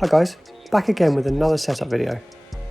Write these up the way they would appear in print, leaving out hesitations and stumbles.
Hi guys, back again with another setup video,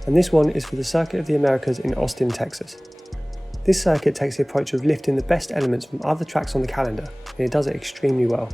and this one is for the Circuit of the Americas in Austin, Texas. This circuit takes the approach of lifting the best elements from other tracks on the calendar, and it does it extremely well.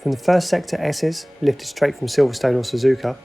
From the first sector S's, lifted straight from Silverstone or Suzuka,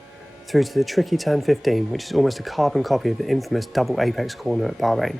through to the tricky turn 15, which is almost a carbon copy of the infamous double apex corner at Bahrain.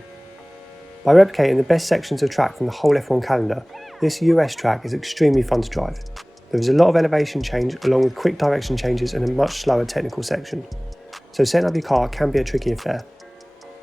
By replicating the best sections of track from the whole F1 calendar, this US track is extremely fun to drive. There is a lot of elevation change along with quick direction changes and a much slower technical section, so setting up your car can be a tricky affair.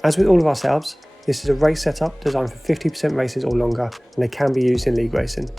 As with all of our setups, this is a race setup designed for 50% races or longer, and they can be used in league racing.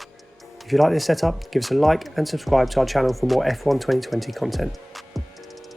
If you like this setup, give us a like and subscribe to our channel for more F1 2020 content.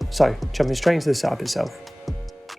So, jumping straight into the setup itself.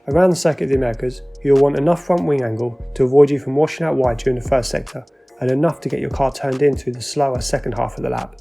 Around the Circuit of the Americas, you'll want enough front wing angle to avoid you from washing out wide during the first sector, and enough to get your car turned in through the slower second half of the lap.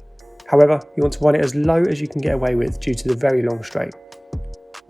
However, you want to run it as low as you can get away with due to the very long straight.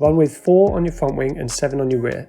Run with 4 on your front wing and 7 on your rear.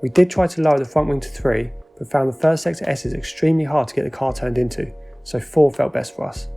We did try to lower the front wing to 3, but found the first sector S's extremely hard to get the car turned into, so 4 felt best for us.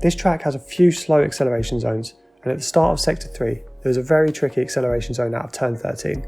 This track has a few slow acceleration zones, and at the start of sector 3, there is a very tricky acceleration zone out of turn 13.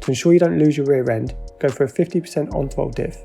To ensure you don't lose your rear end, go for a 50% on-throttle diff,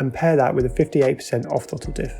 and pair that with a 58% off-throttle diff.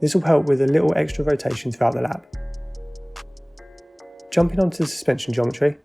This will help with a little extra rotation throughout the lap. Jumping onto the suspension geometry,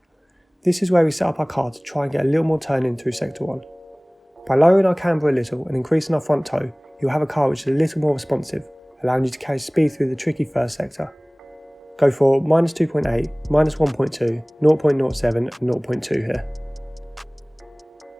this is where we set up our car to try and get a little more turn in through sector 1. By lowering our camber a little and increasing our front toe, you'll have a car which is a little more responsive, allowing you to carry speed through the tricky first sector. Go for -2.8, -1.2, 0.07 and 0.2 here.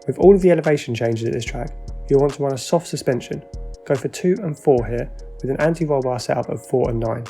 With all of the elevation changes at this track, you'll want to run a soft suspension. Go for 2 and 4 here, with an anti-roll bar setup of 4 and 9.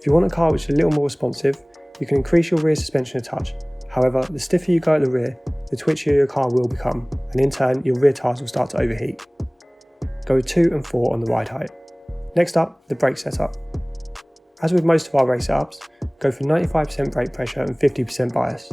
If you want a car which is a little more responsive, you can increase your rear suspension a touch. However, the stiffer you go at the rear, the twitchier your car will become, and in turn your rear tyres will start to overheat. Go with 2 and 4 on the ride height. Next up, the brake setup. As with most of our race setups, go for 95% brake pressure and 50% bias.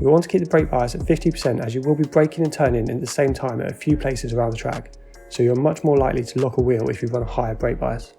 You want to keep the brake bias at 50% as you will be braking and turning at the same time at a few places around the track, so you're much more likely to lock a wheel if you run a higher brake bias.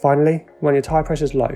Finally, when your tyre pressure is low,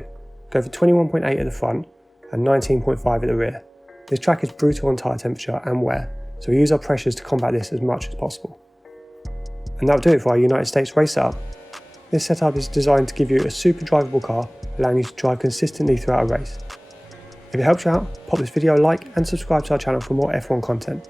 go for 21.8 at the front and 19.5 at the rear. This track is brutal on tyre temperature and wear, so we use our pressures to combat this as much as possible. And that'll do it for our United States race setup. This setup is designed to give you a super drivable car, allowing you to drive consistently throughout a race. If it helps you out, pop this video a like and subscribe to our channel for more F1 content.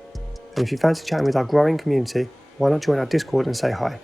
And if you fancy chatting with our growing community, why not join our Discord and say hi.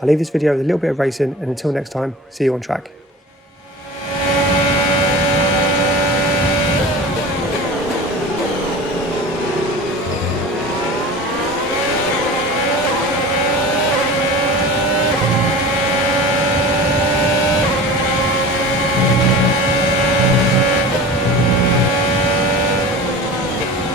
I'll leave this video with a little bit of racing, and until next time, see you on track.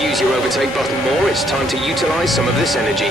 Use your overtake button more, it's time to utilize some of this energy.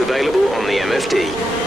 is available on the MFD.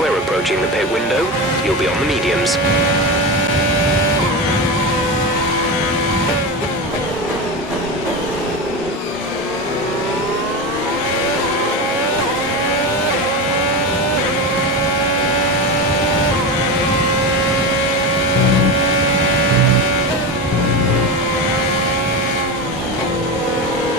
We're approaching the pit window. You'll be on the mediums.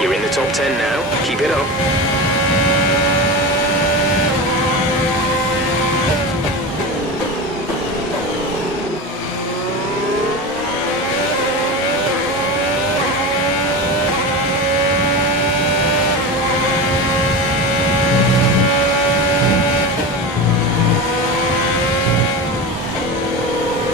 You're in the top 10 now. Keep it up.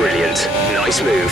Brilliant. Nice move.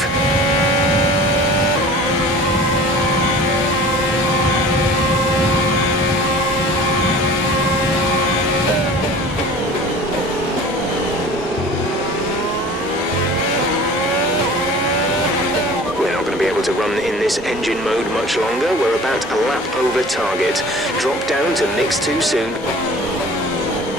We're not going to be able to run in this engine mode much longer. We're about a lap over target. Drop down to mix too soon.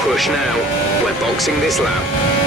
Push now. We're boxing this lap.